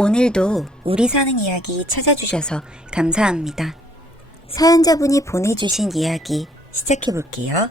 오늘도 우리 사는 이야기 찾아주셔서 감사합니다. 사연자분이 보내주신 이야기 시작해볼게요.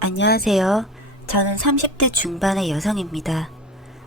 안녕하세요. 저는 30대 중반의 여성입니다.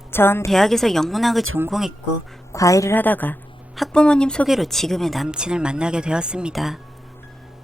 전 대학에서 영문학을 전공했고 과외를 하다가 학부모님 소개로 지금의 남친을 만나게 되었습니다.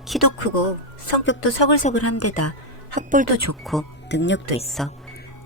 키도 크고 성격도 서글서글한 데다 학벌도 좋고 능력도 있어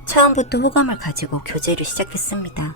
처음부터 호감을 가지고 교제를 시작했습니다.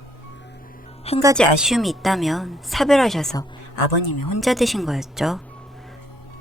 한 가지 아쉬움이 있다면 사별하셔서 아버님이 혼자 되신 거였죠.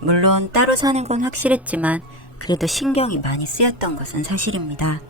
물론 따로 사는 건 확실했지만 그래도 신경이 많이 쓰였던 것은 사실입니다.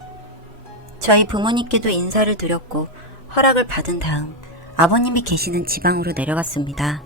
저희 부모님께도 인사를 드렸고 허락을 받은 다음 아버님이 계시는 지방으로 내려갔습니다.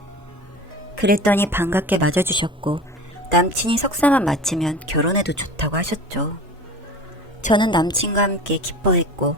그랬더니 반갑게 맞아주셨고 남친이 석사만 마치면 결혼해도 좋다고 하셨죠. 저는 남친과 함께 기뻐했고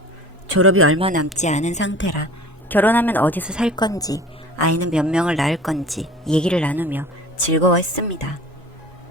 졸업이 얼마 남지 않은 상태라 결혼하면 어디서 살 건지 아이는 몇 명을 낳을 건지 얘기를 나누며 즐거워했습니다.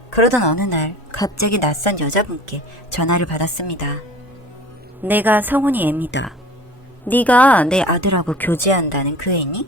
그러던 어느 날 갑자기 낯선 여자분께 전화를 받았습니다. 내가 성훈이 애입니다. 네가 내 아들하고 교제한다는 그 애니?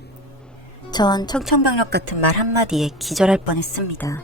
전 청천벽력 같은 말 한마디에 기절할 뻔했습니다.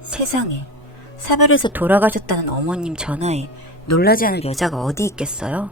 세상에, 사별해서 돌아가셨다는 어머님 전화에 놀라지 않을 여자가 어디 있겠어요?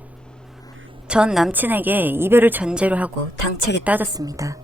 전 남친에게 이별을 전제로 하고 당차게 따졌습니다.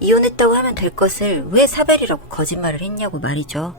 이혼했다고 하면 될 것을 왜 사별이라고 거짓말을 했냐고 말이죠.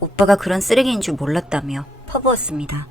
오빠가 그런 쓰레기인 줄 몰랐다며 퍼부었습니다.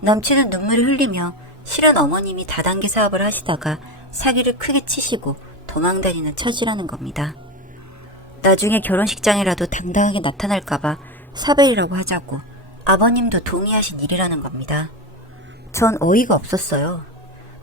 남친은 눈물을 흘리며 실은 어머님이 다단계 사업을 하시다가 사기를 크게 치시고 도망다니는 처지라는 겁니다. 나중에 결혼식장이라도 당당하게 나타날까봐 사별이라고 하자고 아버님도 동의하신 일이라는 겁니다. 전 어이가 없었어요.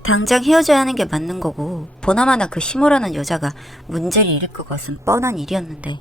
당장 헤어져야 하는 게 맞는 거고 보나마나 그 시모라는 여자가 문제를 일으킬 것은 뻔한 일이었는데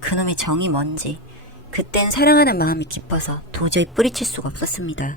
그놈의 정이 뭔지 그땐 사랑하는 마음이 깊어서 도저히 뿌리칠 수가 없었습니다.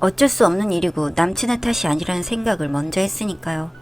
어쩔 수 없는 일이고 남친의 탓이 아니라는 생각을 먼저 했으니까요.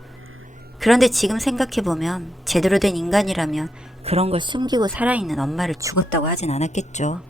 그런데 지금 생각해보면 제대로 된 인간이라면 그런 걸 숨기고 살아있는 엄마를 죽었다고 하진 않았겠죠.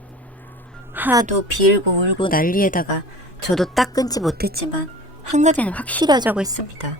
하도 빌고 울고 난리에다가 저도 딱 끊지 못했지만 한 가지는 확실히 하자고 했습니다.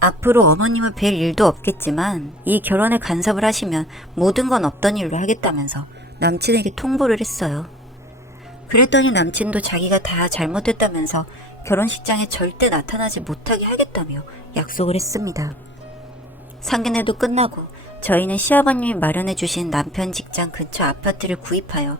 앞으로 어머님을 뵐 일도 없겠지만 이 결혼에 간섭을 하시면 모든 건 없던 일로 하겠다면서 남친에게 통보를 했어요. 그랬더니 남친도 자기가 다 잘못했다면서 결혼식장에 절대 나타나지 못하게 하겠다며 약속을 했습니다. 상견례도 끝나고 저희는 시아버님이 마련해주신 남편 직장 근처 아파트를 구입하여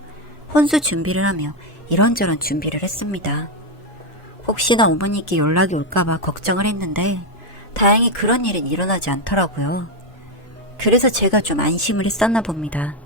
혼수 준비를 하며 이런저런 준비를 했습니다. 혹시나 어머니께 연락이 올까봐 걱정을 했는데 다행히 그런 일은 일어나지 않더라고요. 그래서 제가 좀 안심을 했었나 봅니다.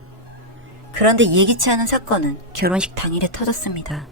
그런데 예기치 않은 사건은 결혼식 당일에 터졌습니다.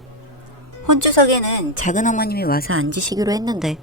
혼주석에는 작은 어머님이 와서 앉으시기로 했는데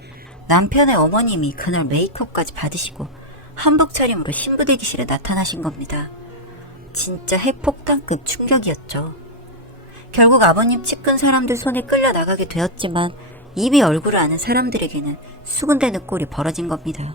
남편의 어머님이 그날 메이크업까지 받으시고 한복 차림으로 신부 대기실에 나타나신 겁니다. 진짜 핵폭탄급 충격이었죠. 결국 아버님 측근 사람들 손에 끌려나가게 되었지만 이미 얼굴을 아는 사람들에게는 수군대는 꼴이 벌어진 겁니다.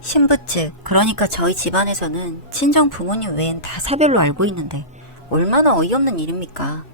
신부 측, 그러니까 저희 집안에서는 친정 부모님 외엔 다 사별로 알고 있는데 얼마나 어이없는 일입니까?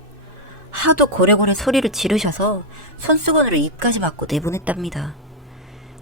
하도 고래고래 소리를 지르셔서 손수건으로 입까지 막고 내보냈답니다.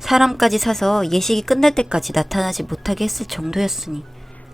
사람까지 사서 예식이 끝날 때까지 나타나지 못하게 했을 정도였으니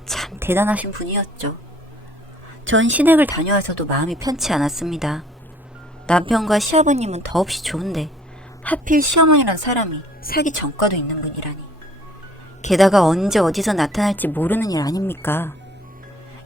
참 대단하신 분이었죠. 전 신행을 다녀와서도 마음이 편치 않았습니다. 남편과 시아버님은 더없이 좋은데 하필 시어머니란 사람이 사기 전과도 있는 분이라니. 게다가 언제 어디서 나타날지 모르는 일 아닙니까?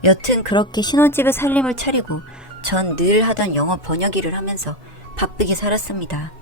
여튼 그렇게 신혼집에 살림을 차리고 전 늘 하던 영어 번역 일을 하면서 바쁘게 살았습니다.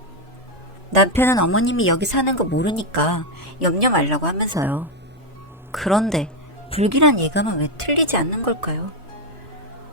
남편은 어머님이 여기 사는 거 모르니까 염려 말라고 하면서요. 그런데 불길한 예감은 왜 틀리지 않는 걸까요?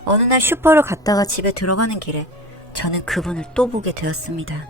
어느 날 슈퍼를 갔다가 집에 들어가는 길에 저는 그분을 또 보게 되었습니다.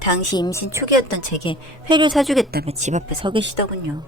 당시 임신 초기였던 제게 회를 사주겠다며 집 앞에 서 계시더군요.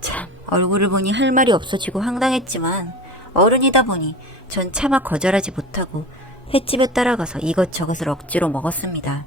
참 얼굴을 보니 할 말이 없어지고 황당했지만 어른이다 보니 전 차마 거절하지 못하고 횟집에 따라가서 이것저것을 억지로 먹었습니다.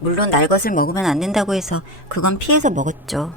물론 날 것을 먹으면 안 된다고 해서 그건 피해서 먹었죠.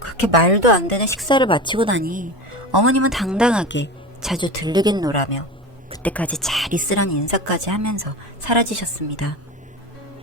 그렇게 말도 안 되는 식사를 마치고 나니 어머님은 당당하게 자주 들르겠노라며 그때까지 잘 있으라는 인사까지 하면서 사라지셨습니다.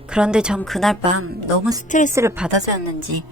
그런데 전 그날 밤 너무 스트레스를 받아서였는지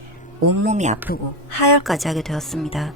온몸이 아프고 하혈까지 하게 되었습니다.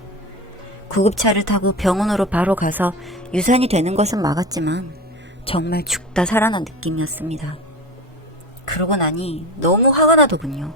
구급차를 타고 병원으로 바로 가서 유산이 되는 것은 막았지만 정말 죽다 살아난 느낌이었습니다. 그러고 나니 너무 화가 나더군요.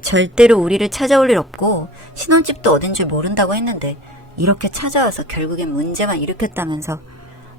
절대로 우리를 찾아올 일 없고 신혼집도 어딘 줄 모른다고 했는데 이렇게 찾아와서 결국엔 문제만 일으켰다면서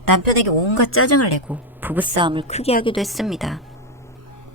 남편에게 온갖 짜증을 내고 부부싸움을 크게 하기도 했습니다.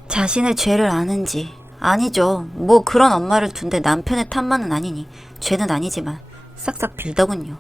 자신의 죄를 아는지, 아니죠. 뭐 그런 엄마를 둔데 남편의 탓만은 아니니 죄는 아니지만 싹싹 빌더군요.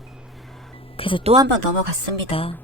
그래서 또 한 번 넘어갔습니다.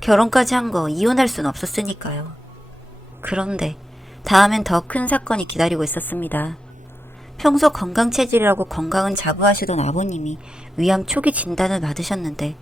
결혼까지 한 거 이혼할 순 없었으니까요. 그런데 다음엔 더 큰 사건이 기다리고 있었습니다. 평소 건강체질이라고 건강은 자부하시던 아버님이 위암 초기 진단을 받으셨는데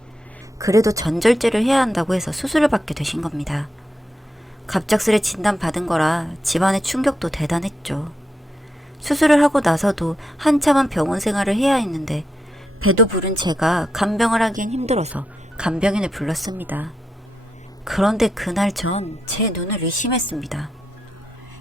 그래도 전절제를 해야 한다고 해서 수술을 받게 되신 겁니다. 갑작스레 진단받은 거라 집안의 충격도 대단했죠. 수술을 하고 나서도 한참은 병원 생활을 해야 했는데 배도 부른 제가 간병을 하기엔 힘들어서 간병인을 불렀습니다. 그런데 그날 전 제 눈을 의심했습니다.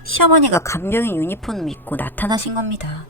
시어머니가 간병인 유니폼을 입고 나타나신 겁니다.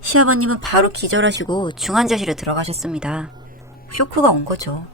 시아버님은 바로 기절하시고 중환자실에 들어가셨습니다. 쇼크가 온 거죠.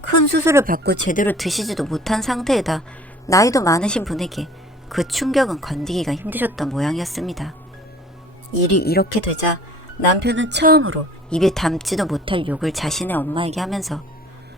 큰 수술을 받고 제대로 드시지도 못한 상태에다 나이도 많으신 분에게 그 충격은 건디기가 힘드셨던 모양이었습니다. 일이 이렇게 되자 남편은 처음으로 입에 담지도 못할 욕을 자신의 엄마에게 하면서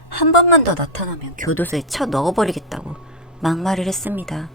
한 번만 더 나타나면 교도소에 쳐 넣어버리겠다고 막말을 했습니다.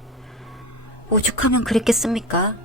오죽하면 그랬겠습니까?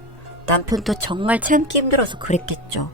남편도 정말 참기 힘들어서 그랬겠죠.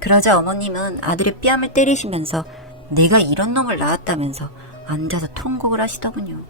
그러자 어머님은 아들의 뺨을 때리시면서 내가 이런 놈을 낳았다면서 앉아서 통곡을 하시더군요.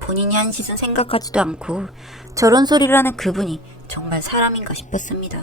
본인이 한 짓은 생각하지도 않고 저런 소리를 하는 그분이 정말 사람인가 싶었습니다.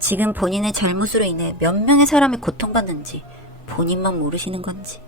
지금 본인의 잘못으로 인해 몇 명의 사람이 고통받는지 본인만 모르시는 건지.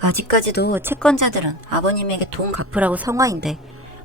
아직까지도 채권자들은 아버님에게 돈 갚으라고 성화인데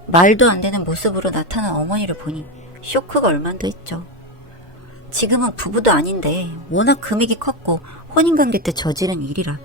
말도 안 되는 모습으로 나타난 어머니를 보니 쇼크가 얼만도 했죠. 지금은 부부도 아닌데 워낙 금액이 컸고 혼인관계 때 저지른 일이라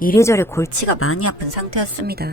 이래저래 골치가 많이 아픈 상태였습니다.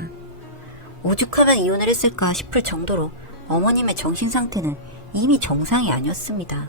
오죽하면 이혼을 했을까 싶을 정도로 어머님의 정신상태는 이미 정상이 아니었습니다.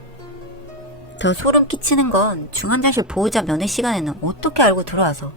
더 소름 끼치는 건 중환자실 보호자 면회 시간에는 어떻게 알고 들어와서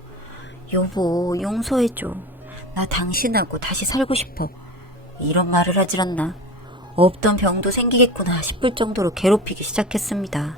여보 용서해줘. 나 당신하고 다시 살고 싶어. 이런 말을 하질 않나. 없던 병도 생기겠구나 싶을 정도로 괴롭히기 시작했습니다.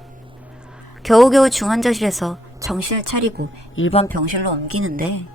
겨우겨우 중환자실에서 정신을 차리고 일반 병실로 옮기는데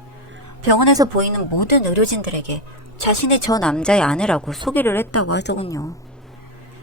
병원에서 보이는 모든 의료진들에게 자신의 저 남자의 아내라고 소개를 했다고 하더군요.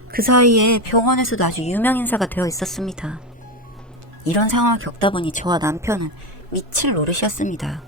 그 사이에 병원에서도 아주 유명 인사가 되어 있었습니다. 이런 상황을 겪다 보니 저와 남편은 미칠 노릇이었습니다.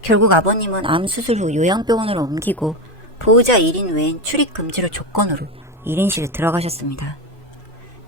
결국 아버님은 암 수술 후 요양병원으로 옮기고 보호자 1인 외엔 출입 금지를 조건으로 1인실에 들어가셨습니다.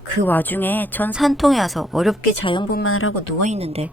그 와중에 전 산통에 와서 어렵게 자연분만을 하고 누워있는데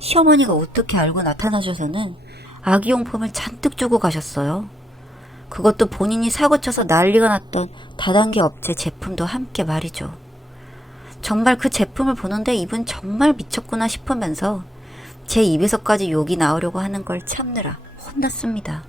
시어머니가 어떻게 알고 나타나셔서는 아기용품을 잔뜩 주고 가셨어요. 그것도 본인이 사고쳐서 난리가 났던 다단계 업체 제품도 함께 말이죠. 정말 그 제품을 보는데 이분 정말 미쳤구나 싶으면서 제 입에서까지 욕이 나오려고 하는 걸 참느라 혼났습니다.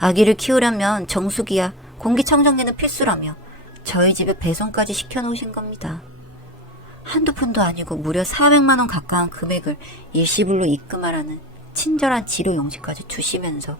아기를 키우려면 정수기야 공기청정기는 필수라며 저희 집에 배송까지 시켜놓으신 겁니다. 한두 푼도 아니고 무려 400만 원 가까운 금액을 일시불로 입금하라는 친절한 지로 용지까지 주시면서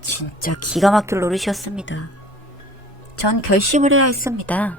진짜 기가 막힐 노릇이었습니다. 전 결심을 해야 했습니다.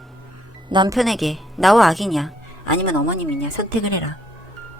남편에게 나와 아기냐 아니면 어머님이냐 선택을 해라.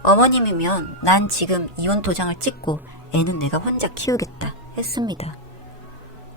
어머님이면 난 지금 이혼 도장을 찍고 애는 내가 혼자 키우겠다 했습니다.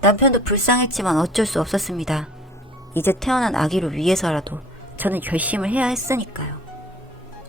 남편도 불쌍했지만 어쩔 수 없었습니다. 이제 태어난 아기를 위해서라도 저는 결심을 해야 했으니까요.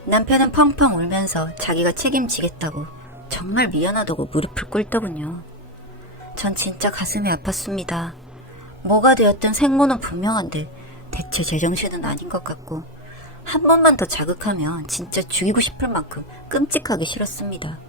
남편은 펑펑 울면서 자기가 책임지겠다고 정말 미안하다고 무릎을 꿇더군요. 전 진짜 가슴이 아팠습니다. 뭐가 되었든 생모는 분명한데 대체 제정신은 아닌 것 같고 한 번만 더 자극하면 진짜 죽이고 싶을 만큼 끔찍하게 싫었습니다.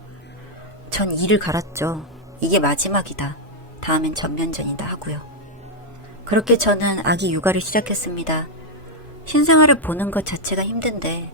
전 이를 갈았죠. 이게 마지막이다. 다음엔 전면전이다 하고요. 그렇게 저는 아기 육아를 시작했습니다. 신생아를 보는 것 자체가 힘든데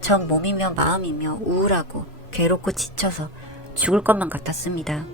전 몸이며 마음이며 우울하고 괴롭고 지쳐서 죽을 것만 같았습니다.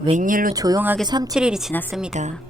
웬일로 조용하게 3-7일이 지났습니다.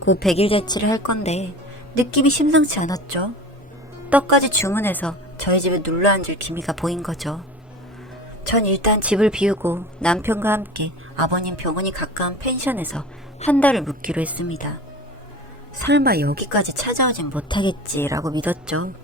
그 100일 잔치를 할 건데 느낌이 심상치 않았죠. 떡까지 주문해서 저희 집에 눌러 앉을 기미가 보인 거죠. 전 일단 집을 비우고 남편과 함께 아버님 병원이 가까운 펜션에서 한 달을 묵기로 했습니다. 설마 여기까지 찾아오진 못하겠지라고 믿었죠.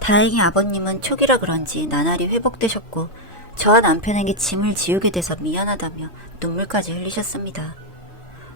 다행히 아버님은 초기라 그런지 나날이 회복되셨고 저와 남편에게 짐을 지우게 돼서 미안하다며 눈물까지 흘리셨습니다.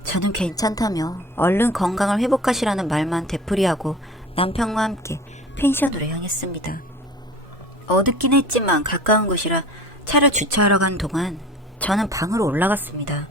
저는 괜찮다며 얼른 건강을 회복하시라는 말만 되풀이하고 남편과 함께 펜션으로 향했습니다. 어둡긴 했지만 가까운 곳이라 차를 주차하러 간 동안 저는 방으로 올라갔습니다.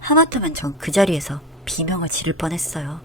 하마터면 전 그 자리에서 비명을 지를 뻔했어요.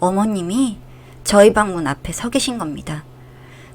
어머님이 저희 방문 앞에 서 계신 겁니다.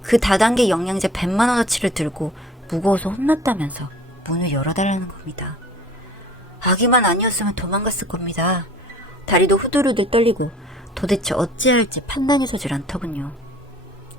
그 다단계 영양제 100만원어치를 들고 무거워서 혼났다면서 문을 열어달라는 겁니다. 아기만 아니었으면 도망갔을 겁니다. 다리도 후들후들 떨리고 도대체 어찌해야 할지 판단이 서질 않더군요.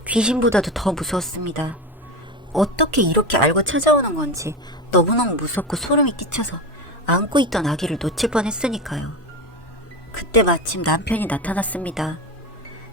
귀신보다도 더 무서웠습니다. 어떻게 이렇게 알고 찾아오는 건지 너무너무 무섭고 소름이 끼쳐서 안고 있던 아기를 놓칠 뻔했으니까요. 그때 마침 남편이 나타났습니다.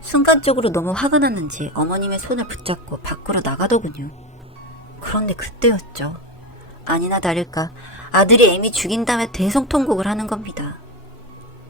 순간적으로 너무 화가 났는지 어머님의 손을 붙잡고 밖으로 나가더군요. 그런데 그때였죠. 아니나 다를까 아들이 애미 죽인다며 대성통곡을 하는 겁니다.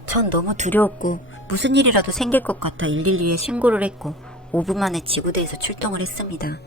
전 너무 두려웠고 무슨 일이라도 생길 것 같아 112에 신고를 했고 5분 만에 지구대에서 출동을 했습니다.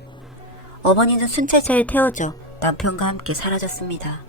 어머니는 순찰차에 태워져 남편과 함께 사라졌습니다.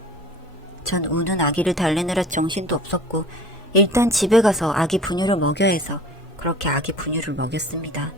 전 우는 아기를 달래느라 정신도 없었고 일단 집에 가서 아기 분유를 먹여야 해서 그렇게 아기 분유를 먹였습니다.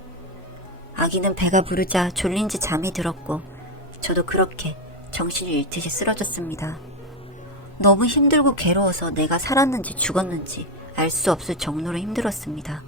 아기는 배가 부르자 졸린지 잠이 들었고 저도 그렇게 정신을 잃듯이 쓰러졌습니다. 너무 힘들고 괴로워서 내가 살았는지 죽었는지 알 수 없을 정도로 힘들었습니다.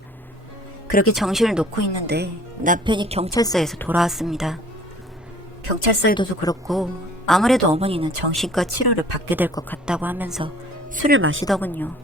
그렇게 정신을 놓고 있는데 남편이 경찰서에서 돌아왔습니다. 경찰서에도 그렇고 아무래도 어머니는 정신과 치료를 받게 될 것 같다고 하면서 술을 마시더군요.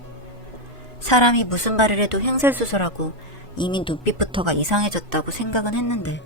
사람이 무슨 말을 해도 횡설수설하고 이미 눈빛부터가 이상해졌다고 생각은 했는데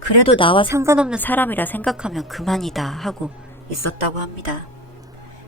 그래도 나와 상관없는 사람이라 생각하면 그만이다 하고 있었다고 합니다.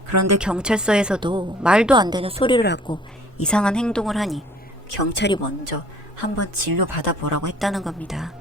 그런데 경찰서에서도 말도 안 되는 소리를 하고 이상한 행동을 하니 경찰이 먼저 한번 진료 받아보라고 했다는 겁니다.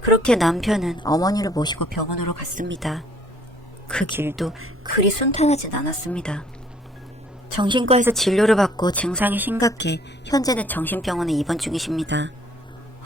그렇게 남편은 어머니를 모시고 병원으로 갔습니다. 그 길도 그리 순탄하진 않았습니다. 정신과에서 진료를 받고 증상이 심각해 현재는 정신병원에 입원 중이십니다.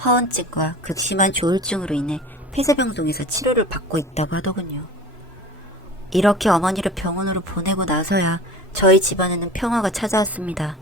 허언증과 극심한 조울증으로 인해 폐쇄병동에서 치료를 받고 있다고 하더군요. 이렇게 어머니를 병원으로 보내고 나서야 저희 집안에는 평화가 찾아왔습니다.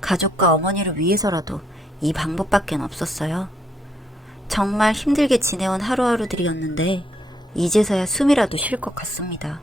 가족과 어머니를 위해서라도 이 방법밖엔 없었어요. 정말 힘들게 지내온 하루하루들이었는데 이제서야 숨이라도 쉴 것 같습니다.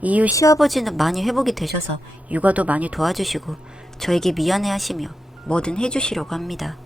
이후 시아버지는 많이 회복이 되셔서 육아도 많이 도와주시고 저에게 미안해하시며 뭐든 해주시려고 합니다.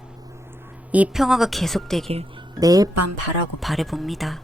이 평화가 계속되길 매일 밤 바라고 바라봅니다.